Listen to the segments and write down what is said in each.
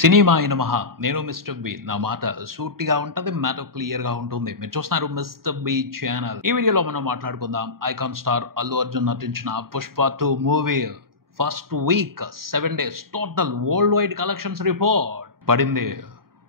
Cinema అయిన మహా నేను మిస్టర్ బి. నా మాట సూటిగా ఉంటది, మ్యాటర్ క్లియర్ గా ఉంటుంది. మీరు చూస్తున్నారు మిస్టర్ బి ఛానల్. ఈ వీడియోలో మనం మాట్లాడుకుందాం ఐకాన్ స్టార్ అల్లు అర్జున్ నటించిన Pushpa 2 movie first week 7 days total world wide collections report పడింది.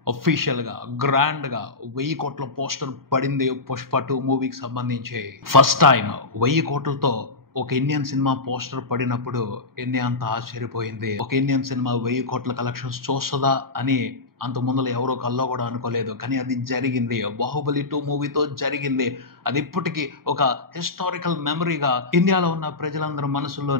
అఫీషియల్ గా గ్రాండ్ గా 1000 కోట్ల పోస్టర్ పడింది పుష్ప 2 మూవీకి సంబంధించి. ఫస్ట్ టైం 1000 కోట్లతో ఒక ఇండియన్ సినిమా పోస్టర్ పడినప్పుడు ఇండియా అంత ఆశ్చర్యపోయింది. ఒక ఇండియన్ సినిమా 1000 కోట్ల కలెక్షన్స్ చూస్తుందా అని అంత ముందర ఎవరో కల్లో కూడా అనుకోలేదు. కానీ అది జరిగింది. బాహుబలి 2 మూవీతో జరిగింది. అది ఇప్పటికీ ఒక హిస్టారికల్ మెమరీగా ఇండియాలో ఉన్న ప్రజలందరూ మనసులో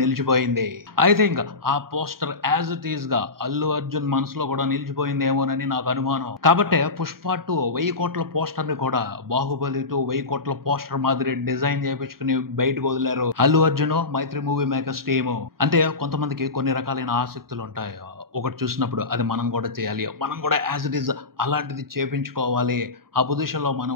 నిలిచిపోయింది. ఐ థింక్ ఆ పోస్టర్ యాజ్ ఇట్ ఈస్ గా అల్లు అర్జున్ మనసులో కూడా నిలిచిపోయిందేమోనని నాకు అనుమానం. కాబట్టి పుష్ప 2 1000 కోట్ల పోస్టర్ ని కూడా బాహుబలి 2 1000 కోట్ల పోస్టర్ మాదిరి డిజైన్ చేయించుకుని బయటకు వదిలారు అల్లు అర్జున్, మైత్రి మూవీ మేకర్స్ టీమ్. అంటే కొంతమందికి కొన్ని రకాలైన ఆసక్తులు ఉంటాయి. ఒకటి చూసినప్పుడు అది మనం కూడా చేయాలి, మనం కూడా యాజ్ ఇట్ ఈస్ అలాంటిది చేపించుకోవాలి, ఆ పొజిషన్లో మనం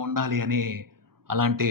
ఉండాలి అని అలాంటి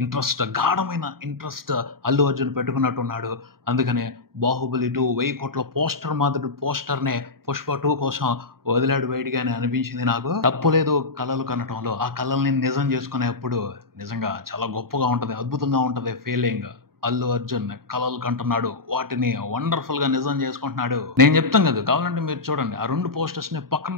ఇంట్రెస్ట్, గాఢమైన ఇంట్రెస్ట్ అల్లు అర్జున్ పెట్టుకున్నట్టున్నాడు. అందుకనే బాహుబలి 2 1000 కోట్ల పోస్టర్ మాదిరి పోస్టర్నే పుష్ప 2 కోసం వదిలాడు బయటిగానే అనిపించింది నాకు. తప్పు లేదు కళలు కనటంలో. ఆ కళల్ని నిజం చేసుకునేప్పుడు నిజంగా చాలా గొప్పగా ఉంటుంది, అద్భుతంగా ఉంటుంది ఫీలింగ్. అల్లు అర్జున్ కళలు కంటున్నాడు, వాటిని వండర్ఫుల్ గా నిజం చేసుకుంటున్నాడు. నేను చెప్తాను కదా, కావాలంటే మీరు చూడండి, ఆ 2 పోస్టర్స్ ని పక్కన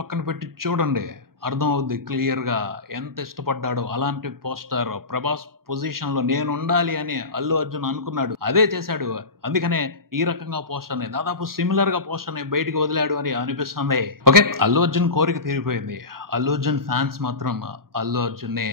పక్కన పెట్టి చూడండి, అర్థం అవుద్ది క్లియర్ గా ఎంత ఇష్టపడ్డాడో. అలాంటి పోస్టర్ ప్రభాస్ పొజిషన్ లో నేను ఉండాలి అని అల్లు అర్జున్ అనుకున్నాడు, అదే చేశాడు. అందుకనే ఈ రకంగా పోస్టర్ ని దాదాపు సిమిలర్ గా పోస్టర్ ని బయటికి వదిలాడు అని అనిపిస్తుంది. ఓకే, అల్లు అర్జున్ కోరిక తీరిపోయింది. అల్లు అర్జున్ ఫ్యాన్స్ మాత్రం అల్లు అర్జున్ ని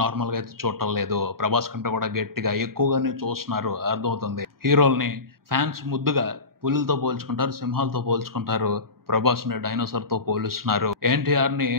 నార్మల్ గా అయితే చూడటం లేదు, ప్రభాస్ కంటే కూడా గట్టిగా ఎక్కువగానే చూస్తున్నారు, అర్థమవుతుంది. హీరోల్ని ఫ్యాన్స్ ముద్దుగా పులులతో పోల్చుకుంటారు, సింహాలతో పోల్చుకుంటారు, ప్రభాస్ ని డైనోసార్ తో పోలుస్తున్నారు, ఎన్టీఆర్ ని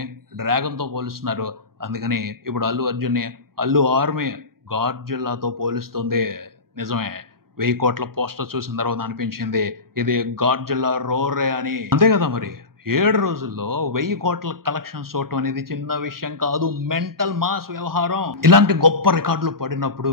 డ్రాగన్ తో పోలుస్తున్నారు. అందుకని ఇప్పుడు అల్లు అర్జున్ ని అల్లు ఆర్మీ గాడ్జిల్లాతో పోలుస్తుంది. నిజమే, 1000 కోట్ల పోస్టర్ చూసిన తర్వాత అనిపించింది ఇది గాడ్జిల్లా రోరే అని. అంతే కదా మరి, 7 రోజుల్లో 1000 కోట్ల కలెక్షన్స్ చూడటం అనేది చిన్న విషయం కాదు, మెంటల్ మాస్ వ్యవహారం. ఇలాంటి గొప్ప రికార్డులు పడినప్పుడు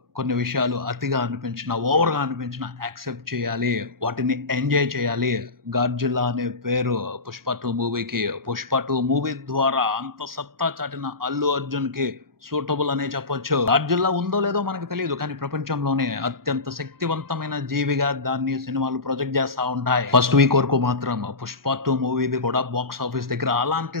కొన్ని విషయాలు అతిగా అనిపించినా, ఓవర్గా అనిపించినా యాక్సెప్ట్ చేయాలి, వాటిని ఎంజాయ్ చేయాలి. గాడ్జిల్లా అనే పేరు పుష్ప 2 మూవీకి, పుష్ప 2 మూవీ ద్వారా అంత సత్తా చాటిన అల్లు అర్జున్ కి సూటబుల్ అనే చెప్పొచ్చు. గాడ్జిల్లా ఉందో లేదో మనకు తెలియదు, కానీ ప్రపంచంలోనే అత్యంత శక్తివంతమైన జీవిగా దాన్ని సినిమాలు ప్రొజెక్ట్ చేస్తా ఉంటాయి. ఫస్ట్ వీక్ వరకు మాత్రం పుష్ప 2 మూవీది కూడా బాక్స్ ఆఫీస్ దగ్గర అలాంటి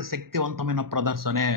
శక్తివంతమైన ప్రదర్శనే.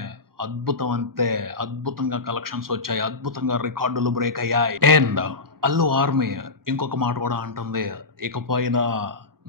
అద్భుతం, అంతే అద్భుతంగా కలెక్షన్స్ వచ్చాయి, అద్భుతంగా రికార్డులు బ్రేక్ అయ్యాయి. అండ్ అల్లు ఆర్మీ ఇంకొక మాట కూడా అంటుంది, ఇకపైన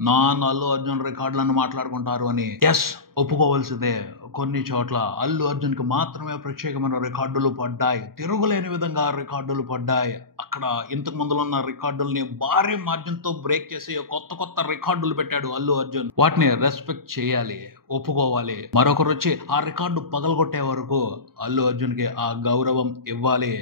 నాన్ అల్లు అర్జున్ రికార్డులను మాట్లాడుకుంటారు అని. ఎస్, ఒప్పుకోవాల్సిందే. కొన్ని చోట్ల అల్లు అర్జున్ కి మాత్రమే ప్రత్యేకమైన రికార్డులు పడ్డాయి, తిరుగులేని విధంగా రికార్డులు పడ్డాయి. అక్కడ ఇంతకు ముందులో ఉన్న రికార్డుల్ని భారీ మార్జిన్ తో బ్రేక్ చేసి కొత్త రికార్డులు పెట్టాడు అల్లు అర్జున్. వాటిని రెస్పెక్ట్ చేయాలి, ఒప్పుకోవాలి. మరొకరు వచ్చి ఆ రికార్డు పగలగొట్టే వరకు అల్లు అర్జున్ కి ఆ గౌరవం ఇవ్వాలి.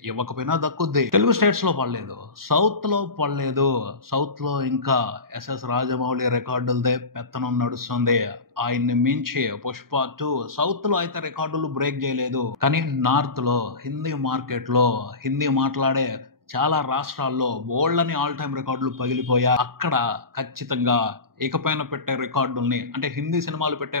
ఇవ్వకపోయినా దక్కుద్ది. తెలుగు స్టేట్స్ లో పడలేదు, సౌత్ లో పడలేదు. సౌత్ లో ఇంకా ఎస్ఎస్ రాజమౌళి రికార్డులదే పెత్తనం నడుస్తుంది. ఆయన్ని మించి పుష్ప 2 సౌత్ లో అయితే రికార్డులు బ్రేక్ చేయలేదు. కానీ నార్త్ లో, హిందీ మార్కెట్ లో, హిందీ మాట్లాడే చాలా రాష్ట్రాల్లో బోల్డని ఆల్ టైమ్ రికార్డులు పగిలిపోయా. అక్కడ ఖచ్చితంగా ఇకపైన పెట్టే రికార్డుల్ని, అంటే హిందీ సినిమాలు పెట్టే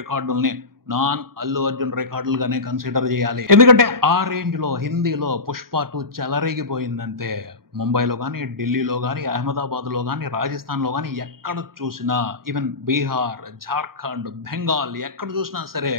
రికార్డుల్ని నాన్ అల్లు అర్జున్ రికార్డులుగానే కన్సిడర్ చేయాలి. ఎందుకంటే ఆ రేంజ్ లో హిందీలో పుష్ప 2 చెలరేగిపోయిందంటే ముంబైలో కానీ, ఢిల్లీలో కానీ, అహ్మదాబాద్ లో కానీ, రాజస్థాన్ లో కానీ ఎక్కడ చూసినా, ఈవెన్ బీహార్, జార్ఖండ్, బెంగాల్ ఎక్కడ చూసినా సరే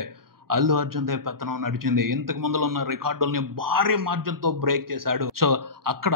అల్లు అర్జున్ దే పెత్తనం నడిచింది. ఇంతకు ముందులో ఉన్న రికార్డుల్ని భారీ మార్జిన్ తో బ్రేక్ చేశాడు. సో అక్కడ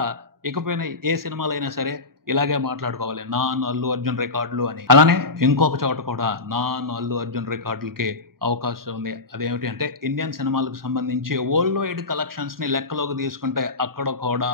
ఇకపైన ఏ సినిమాలైనా సరే ఇలాగే మాట్లాడుకోవాలి, నాన్ అల్లు అర్జున్ రికార్డులు అని. అలానే ఇంకొక చోట కూడా నాన్ అల్లు అర్జున్ రికార్డులకి అవకాశం ఉంది. అదేమిటి అంటే ఇండియన్ సినిమాలకు సంబంధించి వరల్డ్ వైడ్ కలెక్షన్స్ ని లెక్కలోకి తీసుకుంటే అక్కడ కూడా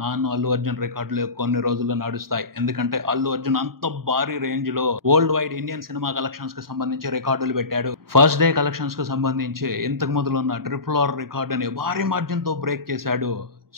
నాన్ అల్లు అర్జున్ రికార్డులు కొన్ని రోజులు నడుస్తాయి. ఎందుకంటే అల్లు అర్జున్ అంత భారీ రేంజ్ లో world wide Indian cinema collections కి సంబంధించి రికార్డులు పెట్టాడు. ఫస్ట్ డే కలెక్షన్స్ కి సంబంధించి ఇంతకు మొదలు ఉన్న RRR రికార్డుని భారీ మార్జిన్ తో బ్రేక్ చేశాడు.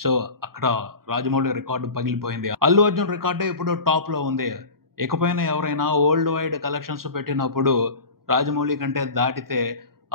సో అక్కడ రాజమౌళి రికార్డు పగిలిపోయింది. అల్లు అర్జున్ రికార్డే ఇప్పుడు టాప్ లో ఉంది. ఇకపైన ఎవరైనా వరల్డ్ వైడ్ కలెక్షన్స్ పెట్టినప్పుడు రాజమౌళి కంటే దాటితే,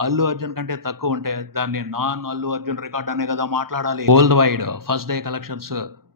అల్లు అర్జున్ కంటే తక్కువ ఉంటే దాన్ని నాన్ అల్లు అర్జున్ రికార్డ్ అనే కదా మాట్లాడాలి. World wide first day collections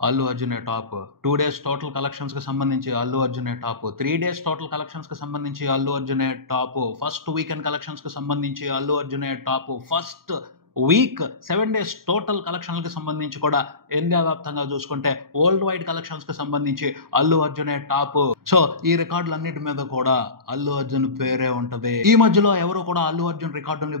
Allu అర్జునే టాప్. 2 డేస్ టోటల్ కలెక్షన్స్ కి సంబంధించి అల్లు అర్జునే టాప్. 3 డేస్ టోటల్ కలెక్షన్స్ కి సంబంధించి అల్లు అర్జునే టాప్. ఫస్ట్ వీకెండ్ కలెక్షన్స్ కి సంబంధించి అల్లు అర్జునే top. First week 7 days total కలెక్షన్లకు సంబంధించి కూడా ఇండియా వ్యాప్తంగా చూసుకుంటే వరల్డ్ వైడ్ కలెక్షన్స్ కి సంబంధించి అల్లు అర్జునే టాప్. సో ఈ రికార్డులన్నిటి మీద కూడా అల్లు అర్జున్ పేరే ఉంటది. ఈ మధ్యలో ఎవరు కూడా అల్లు అర్జున్ రికార్డుల్ని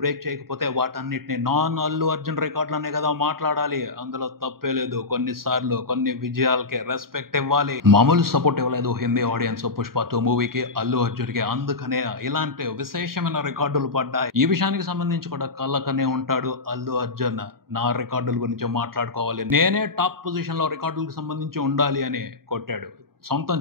బ్రేక్ చేయకపోతే వాటన్నిటిని నాన్ అల్లు అర్జున్ రికార్డులనే కదా మాట్లాడాలి. అందులో తప్పే లేదు. కొన్నిసార్లు కొన్ని విజయాలకి రెస్పెక్ట్ ఇవ్వాలి. మామూలు సపోర్ట్ ఇవ్వలేదు హిందీ ఆడియన్స్ పుష్ప 2 మూవీకి, అల్లు అర్జున్ కి. అందుకనే ఇలాంటి విశేషమైన రికార్డులు పడ్డాయి. ఈ విషయానికి సంబంధించి కూడా కళ్ళకనే ఉంటాడు అల్లు అర్జున్. నా రికార్డుల గురించి మాట్లాడుకోవాలి, నేనే టాప్ పొజిషన్ లో రికార్డులకు సంబంధించి ఉండాలి అని కొట్టాడు. సొంతం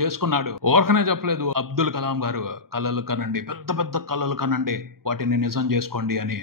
చేసుకున్నాడు. ఓర్కనే చెప్పలేదు. అబ్దుల్ కలాం గారు కళలు కనండి, పెద్ద పెద్ద కళలు కనండి, వాటిని నిజం చేసుకోండి అని.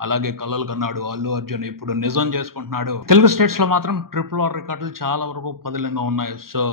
అలాగే కళలు కన్నాడు అల్లు అర్జున్. ఇప్పుడు నిజం చేసుకుంటున్నాడు. తెలుగు స్టేట్స్ లో మాత్రం RRR రికార్డులు చాలా వరకు పదిలంగా ఉన్నాయి. సో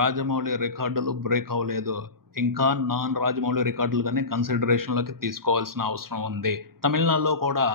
రాజమౌళి రికార్డులు బ్రేక్ అవ్వలేదు. ఇంకా నాన్ రాజమౌళి రికార్డులు కానీ కన్సిడరేషన్ లోకి తీసుకోవాల్సిన అవసరం ఉంది. తమిళనాడులో కూడా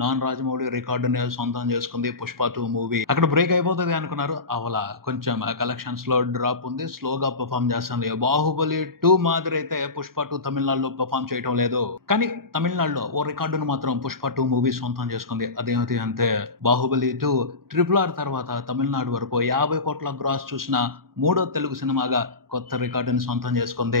నాన్ రాజమౌళి రికార్డుని సొంతం చేసుకుంది పుష్ప 2 మూవీ. అక్కడ బ్రేక్ అయిపోతుంది అనుకున్నారు, అవలా కొంచెం కలెక్షన్స్ లో డ్రాప్ ఉంది, స్లోగా పర్ఫామ్ చేస్తుంది. బాహుబలి 2 మాదిరి అయితే పుష్ప 2 తమిళనాడులో పర్ఫామ్ చేయడం లేదు. కానీ తమిళనాడులో ఓ రికార్డును మాత్రం పుష్ప 2 మూవీ సొంతం చేసుకుంది. అదేమిటి అంటే బాహుబలి 2 RRR తర్వాత తమిళనాడు వరకు 50 కోట్ల గ్రాస్ చూసిన మూడో తెలుగు సినిమాగా కొత్త రికార్డుని సొంతం చేసుకుంది.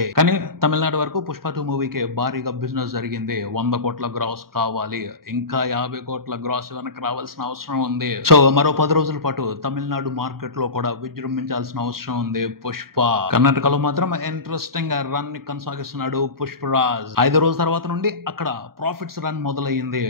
కానీ తమిళనాడు వరకు పుష్ప 2 మూవీకి భారీగా బిజినెస్ జరిగింది. 100 కోట్ల గ్రాస్ కావాలి, ఇంకా 50 కోట్ల గ్రాస్ వెనక్కి రావాల్సిన అవసరం ఉంది. సో మరో 10 రోజుల పాటు తమిళనాడు మార్కెట్ లో కూడా విజృంభించాల్సిన అవసరం ఉంది పుష్ప. కర్ణాటకలో మాత్రం ఇంట్రెస్టింగ్ రన్ ని కొనసాగిస్తున్నాడు పుష్పరాజ్. 5 రోజుల తర్వాత నుండి అక్కడ ప్రాఫిట్స్ రన్ మొదలయ్యింది.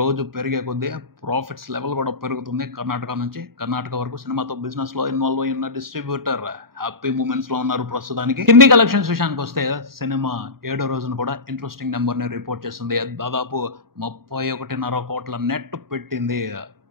రోజు పెరిగే కొద్దీ ప్రాఫిట్స్ లెవెల్ కూడా పెరుగుతుంది. కర్ణాటక నుంచి కర్ణాటక వరకు సినిమాతో బిజినెస్ లో ఇన్వాల్వ్ అయి ఉన్న డిస్ట్రిబ్యూటర్ హ్యాపీ మూమెంట్స్ లో ఉన్నారు ప్రస్తుతానికి. హిందీ కలెక్షన్స్ విషయానికి వస్తే సినిమా 7వ రోజున కూడా ఇంట్రెస్టింగ్ నెంబర్ ని రిపోర్ట్ చేస్తుంది. దాదాపు 31.5 కోట్ల నెట్ పెట్టింది.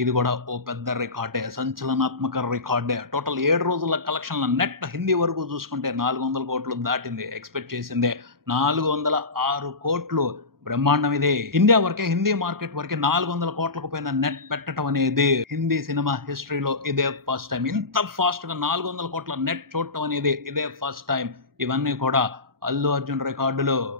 ఇది కూడా ఓ పెద్ద రికార్డే, సంచలనాత్మక రికార్డే. టోటల్ 7 రోజుల కలెక్షన్ల నెట్ హిందీ వరకు చూసుకుంటే 400 కోట్లు దాటింది. ఎక్స్పెక్ట్ చేసిందే 406 కోట్లు. బ్రహ్మాండం ఇది. ఇండియా వరకే, హిందీ మార్కెట్ వరకే 400 కోట్లకు పైన నెట్ పెట్టడం అనేది హిందీ సినిమా హిస్టరీలో ఇదే ఫస్ట్ టైం. ఇంత ఫాస్ట్ గా 400 కోట్ల నెట్ చూడటం అనేది ఇదే ఫస్ట్ టైం. ఇవన్నీ కూడా అల్లు అర్జున్ రికార్డులు.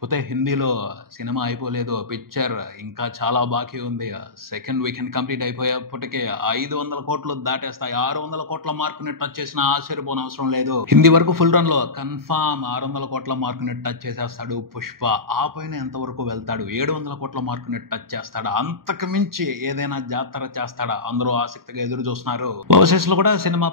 పోతే హిందీలో సినిమా అయిపోలేదు, పిక్చర్ ఇంకా చాలా బాకీ ఉంది. సెకండ్ వీకెండ్ కంప్లీట్ అయిపోయేప్పటికే 500 కోట్లు దాటేస్తాయి. 600 కోట్ల మార్కుని టచ్ చేసిన ఆశ్చర్యపోని అవసరం లేదు. హిందీ వరకు ఫుల్ రన్ లో కన్ఫామ్ 600 కోట్ల మార్కుని టచ్ చేసేస్తాడు పుష్ప. ఆ పైన ఎంతవరకు వెళ్తాడు? 700 కోట్ల మార్కుని టచ్ చేస్తాడా? అంతకు మించి ఏదైనా జాతర చేస్తాడా? అందరూ ఆసక్తిగా ఎదురు చూస్తున్నారు. ఓవర్సీస్ లో కూడా సినిమా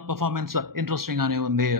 పర్ఫార్మెన్స్ ఇంట్రెస్టింగ్ గానే ఉంది.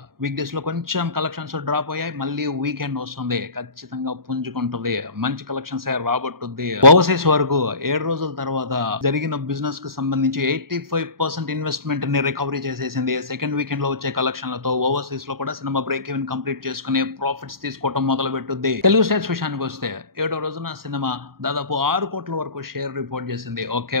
వీక్ డేస్ లో కొంచెం కలెక్షన్స్ డ్రాప్ అయ్యాయి. మళ్ళీ వీకెండ్ వస్తుంది, ఖచ్చితంగా పుంజుకుంటుంది, మంచి కలెక్షన్స్ రాబట్టుద్ది. ఓవర్సీస్ వరకు 7 రోజుల తర్వాత జరిగిన బిజినెస్ కి సంబంధించి 85% ఇన్వెస్ట్మెంట్ ని రికవరీ చేసేసింది. సెకండ్ వీకెండ్ లో వచ్చే కలెక్షన్లతో ఓవర్సీస్ లో కూడా సినిమా బ్రేక్ ఈవెన్ కంప్లీట్ చేసుకుని ప్రాఫిట్స్ తీసుకోవడం మొదలు పెట్టుద్ది. తెలుగు స్టేట్స్ విషయానికి వస్తే 7వ రోజున సినిమా దాదాపు 6 కోట్ల వరకు షేర్ రిపోర్ట్ చేసింది. ఓకే,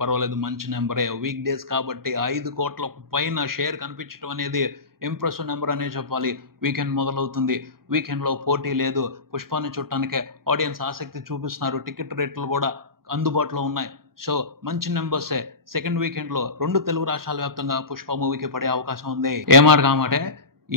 పర్వాలేదు, మంచి నెంబరే. వీక్ డేస్ కాబట్టి 5 కోట్లకు పైన షేర్ కనిపించడం అనేది ఇంప్రెసివ్ నెంబర్ అనే చెప్పాలి. వీకెండ్ మొదలవుతుంది. వీకెండ్ లో పోటీ లేదు. పుష్పాన్ని చూడటానికే ఆడియన్స్ ఆసక్తి చూపిస్తున్నారు. టికెట్ రేట్లు కూడా అందుబాటులో ఉన్నాయి. సో మంచి నెంబర్సే. సెకండ్ వీకెండ్ లో 2 తెలుగు రాష్ట్రాల వ్యాప్తంగా పుష్ప మూవీకి పడే అవకాశం ఉంది. ఏమాట కామాటే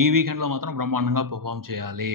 ఈ వీకెండ్ లో మాత్రం బ్రహ్మాండంగా పర్ఫామ్ చేయాలి,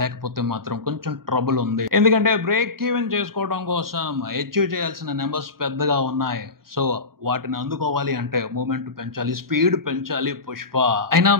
లేకపోతే మాత్రం కొంచెం ట్రబుల్ ఉంది. ఎందుకంటే బ్రేక్ ఈవెన్ చేసుకోవడం కోసం అచీవ్ చేయాల్సిన నెంబర్స్ పెద్దగా ఉన్నాయి. సో వాటిని అందుకోవాలి అంటే మూమెంట్ పెంచాలి, స్పీడ్ పెంచాలి పుష్ప. అయినా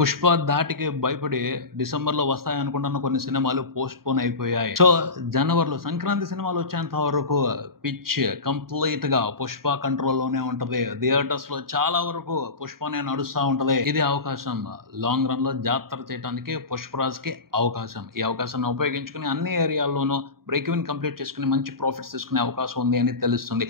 పుష్ప దాటికి భయపడి డిసెంబర్ లో వస్తాయి అనుకుంటున్న కొన్ని సినిమాలు పోస్ట్ పోన్ అయిపోయాయి. సో జనవరిలో సంక్రాంతి సినిమాలు వచ్చేంత వరకు పిచ్ కంప్లీట్ గా పుష్ప కంట్రోల్ లోనే ఉంటది. థియేటర్స్ లో చాలా వరకు పుష్పనే నడుస్తూ ఉంటది. ఇది అవకాశం లాంగ్ రన్ లో జాతర చేయడానికి పుష్పరాజ్ కి అవకాశం. ఈ అవకాశాన్ని ఉపయోగించుకుని అన్ని ఏరియాల్లోనూ బ్రేక్ ఈవెన్ కంప్లీట్ చేసుకుని మంచి ప్రాఫిట్స్ తీసుకునే అవకాశం ఉంది అని తెలుస్తుంది.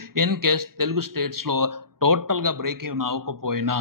ఇన్ కేస్ తెలుగు స్టేట్స్ లో టోటల్ గా బ్రేక్ ఈవెన్ అవ్వకపోయినా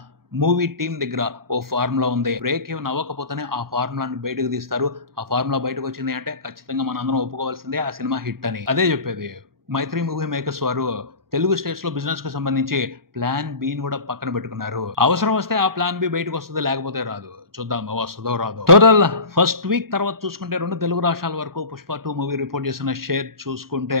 మూవీ టీం దగ్గర ఓ ఫార్ములా ఉంది. బ్రేక్ ఈవెన్ అవ్వకపోతేనే ఆ ఫార్ములాని బయటకు తీస్తారు. ఆ ఫార్ములా బయటకు వచ్చింది అంటే ఖచ్చితంగా మనందరం ఒప్పుకోవాల్సిందే, ఆ సినిమా హిట్ అని. అదే చెప్పేది. మైత్రి మూవీ మేకర్స్ వారు తెలుగు స్టేట్స్ లో బిజినెస్ కు సంబంధించి ప్లాన్ బి ని కూడా పక్కన పెట్టుకున్నారు. అవసరం వస్తే ఆ ప్లాన్ బి బయటకు వస్తుంది, లేకపోతే రాదు. చూద్దాం వస్తుందో రాదో. టోటల్ ఫస్ట్ వీక్ తర్వాత చూసుకుంటే 2 తెలుగు రాష్ట్రాల వరకు పుష్ప 2 మూవీ రిపోర్ట్ చేసిన షేర్ చూసుకుంటే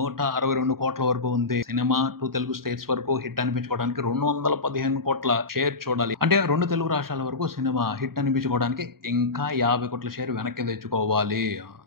162 కోట్ల వరకు ఉంది. సినిమా 2 తెలుగు స్టేట్స్ వరకు హిట్ అనిపించుకోవడానికి 215 కోట్ల షేర్ చూడాలి. అంటే 2 తెలుగు రాష్ట్రాల వరకు సినిమా హిట్ అనిపించుకోవడానికి ఇంకా 50 కోట్ల షేర్ వెనక్కి తెచ్చుకోవాలి.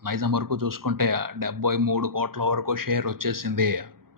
నైజాం వరకు చూసుకుంటే 73 కోట్ల వరకు షేర్ వచ్చేసింది.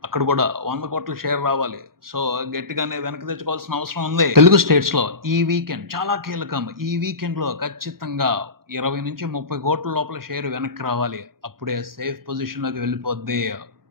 అక్కడ కూడా 100 కోట్ల షేర్ రావాలి. సో గట్టిగానే వెనక్కి తెచ్చుకోవాల్సిన అవసరం ఉంది. తెలుగు స్టేట్స్ లో ఈ వీకెండ్ చాలా కీలకం. ఈ వీకెండ్ లో ఖచ్చితంగా 20 నుంచి 30 కోట్ల లోపల షేర్ వెనక్కి రావాలి. అప్పుడే సేఫ్ పొజిషన్ లోకి వెళ్ళిపోద్ది.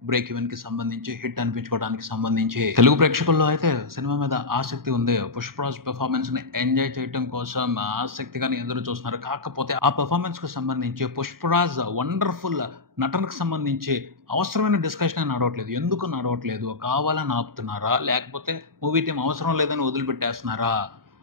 బ్రేక్ ఈవెన్ కి సంబంధించి, హిట్ అనిపించుకోవడానికి సంబంధించి. తెలుగు ప్రేక్షకుల్లో అయితే సినిమా మీద ఆసక్తి ఉంది. పుష్పరాజ్ పెర్ఫార్మెన్స్ ని ఎంజాయ్ చేయడం కోసం ఆసక్తిగానే ఎదురు చూస్తున్నారు. కాకపోతే ఆ పెర్ఫార్మెన్స్ కు సంబంధించి, పుష్పరాజ్ వండర్ఫుల్ నటనకు సంబంధించి అవసరమైన డిస్కషన్ నడవట్లేదు. ఎందుకు నడవట్లేదు? కావాలని ఆపుతున్నారా, లేకపోతే మూవీ టీం అవసరం లేదని వదిలిపెట్టేస్తున్నారా?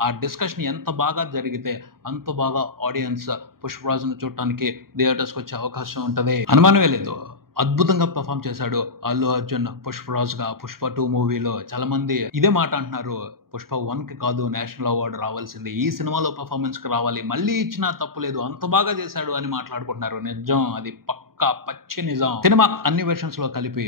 ఆ డిస్కషన్ ఎంత బాగా జరిగితే అంత బాగా ఆడియన్స్ పుష్పరాజ్ను చూడటానికి థియేటర్స్కి వచ్చే అవకాశం ఉంటుంది. అనుమానమే లేదు. అద్భుతంగా పర్ఫామ్ చేశాడు అల్లు అర్జున్ పుష్పరాజ్ గా పుష్ప 2 మూవీలో. చాలా మంది ఇదే మాట అంటున్నారు, పుష్ప 1 కి కాదు నేషనల్ అవార్డు రావాల్సింది, ఈ సినిమాలో పర్ఫార్మెన్స్ కి రావాలి, మళ్ళీ ఇచ్చినా తప్పు లేదు, అంత బాగా చేశాడు అని మాట్లాడుకుంటున్నారు. నిజం, అది పక్కా పచ్చి నిజం. సినిమా అన్ని వెర్షన్స్ లో కలిపి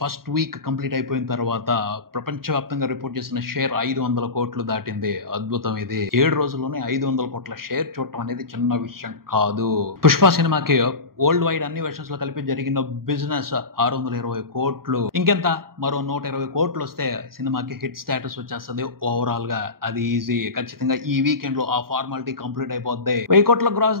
ఫస్ట్ వీక్ కంప్లీట్ అయిపోయిన తర్వాత ప్రపంచవ్యాప్తంగా రిపోర్ట్ చేసిన షేర్ 500 కోట్లు దాటింది. అద్భుతం ఇది. 7 రోజుల్లోనే 500 కోట్ల షేర్ చూడటం అనేది చిన్న విషయం కాదు. పుష్ప సినిమాకి వరల్డ్ వైడ్ అన్ని వెర్షన్స్ లో కలిపి జరిగిన బిజినెస్ 620 కోట్లు. ఇంకెంత, మరో 120 కోట్లు వస్తే సినిమాకి హిట్ స్టేటస్ వచ్చేస్తుంది. ఓవరాల్ గా అది ఈజీ. ఖచ్చితంగా ఈ వీకెండ్ లో ఆ ఫార్మాలిటీ కంప్లీట్ అయిపోద్ది. 1000 కోట్ల గ్రాస్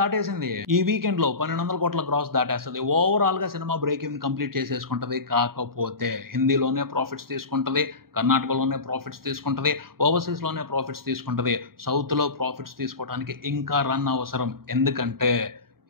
దాటేసింది. ఈ వీకెండ్ లో 1200 కోట్ల గ్రాస్ దాటేస్తుంది. ఓవరాల్ గా సినిమా బ్రేక్ ఈవెన్ కంప్లీట్ చేసేసుకుంటది. కాకపోతే హిందీలోనే ప్రాఫిట్స్ తీసుకుంటది, కర్ణాటకలోనే ప్రాఫిట్స్ తీసుకుంటది, ఓవర్సీస్ లోనే ప్రాఫిట్స్ తీసుకుంటది. సౌత్ లో ప్రాఫిట్స్ తీసుకోవడానికి ఇంకా రన్ అవసరం. ఎందుకంటే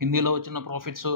హిందీలో వచ్చిన ప్రాఫిట్స్,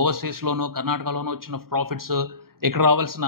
ఓవర్సీస్లోనూ కర్ణాటకలోనూ వచ్చిన ప్రాఫిట్స్ ఇక్కడ రావాల్సిన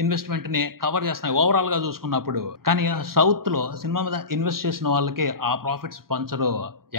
ఇన్వెస్ట్మెంట్ ని కవర్ చేస్తున్నాయి ఓవరాల్ గా చూసుకున్నప్పుడు. కానీ సౌత్ లో సినిమా మీద ఇన్వెస్ట్ చేసిన వాళ్ళకి ఆ ప్రాఫిట్స్ పంచరు.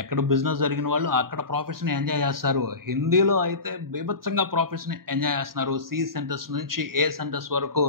ఎక్కడ బిజినెస్ జరిగిన వాళ్ళు అక్కడ ప్రాఫిట్స్ ని ఎంజాయ్ చేస్తారు. హిందీలో అయితే బీభత్సంగా ప్రాఫిట్స్ ని ఎంజాయ్ చేస్తున్నారు. సి సెంటర్స్ నుంచి ఏ సెంటర్స్ వరకు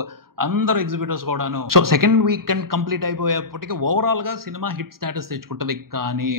అందరు ఎగ్జిబిటర్స్ కూడాను. సో సెకండ్ వీకెండ్ కంప్లీట్ అయిపోయేప్పటికీ ఓవరాల్ గా సినిమా హిట్ స్టేటస్ తెచ్చుకుంటది. కానీ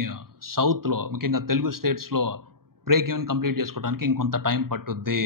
సౌత్ లో, ముఖ్యంగా తెలుగు స్టేట్స్ లో బ్రేక్ ఈవెన్ కంప్లీట్ చేసుకోవడానికి ఇంకొంత టైం పట్టుద్ది.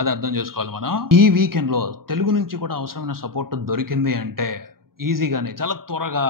అది అర్థం చేసుకోవాలి మనం. ఈ వీకెండ్ లో తెలుగు నుంచి కూడా అవసరమైన సపోర్ట్ దొరికింది అంటే ఈజీగానే, చాలా త్వరగా,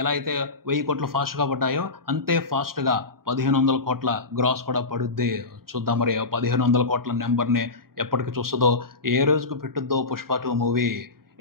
ఎలా అయితే 1000 కోట్లు ఫాస్ట్ గా పడ్డాయో అంతే ఫాస్ట్ గా 1500 కోట్ల గ్రాస్ కూడా పడుద్ది. చూద్దాం మరి 1500 కోట్ల నెంబర్ ని ఎప్పటికి చూస్తుందో, ఏ రోజుకు పెట్టుద్దో పుష్ప 2 మూవీ.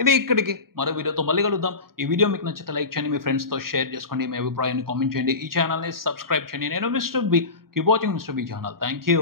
ఇది ఇక్కడికి. మరో వీడియోతో మళ్ళీ కలుద్దాం. ఈ వీడియో మీకు నచ్చితే లైక్ చేయండి, మీ ఫ్రెండ్స్ తో షేర్ చేసుకోండి, మీ అభిప్రాయాన్ని కామెంట్ చేయండి, ఈ ఛానల్ ని సబ్స్క్రైబ్ చేయండి. నేను mister B. Keep watching mister B channel. Thank you.